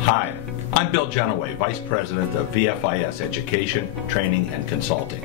Hi, I'm Bill Genoway, Vice President of VFIS Education, Training, and Consulting.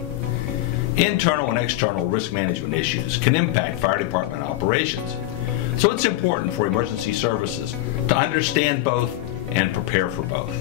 Internal and external risk management issues can impact fire department operations, so it's important for emergency services to understand both and prepare for both.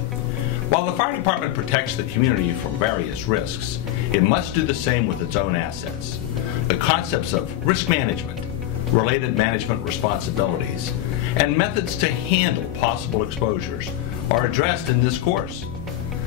While the fire department protects the community from various risks, it must do the same with its own assets. The concepts of risk management, related management responsibilities, and methods to handle possible exposures are addressed in this course.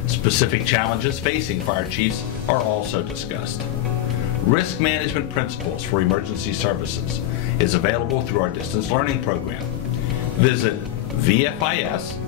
Specific challenges facing fire chiefs are also discussed. Risk Management Principles for Emergency Services is available through our distance learning program. Visit vfis.sju.edu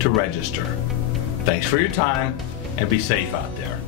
to register. Thanks for your time and be safe out there.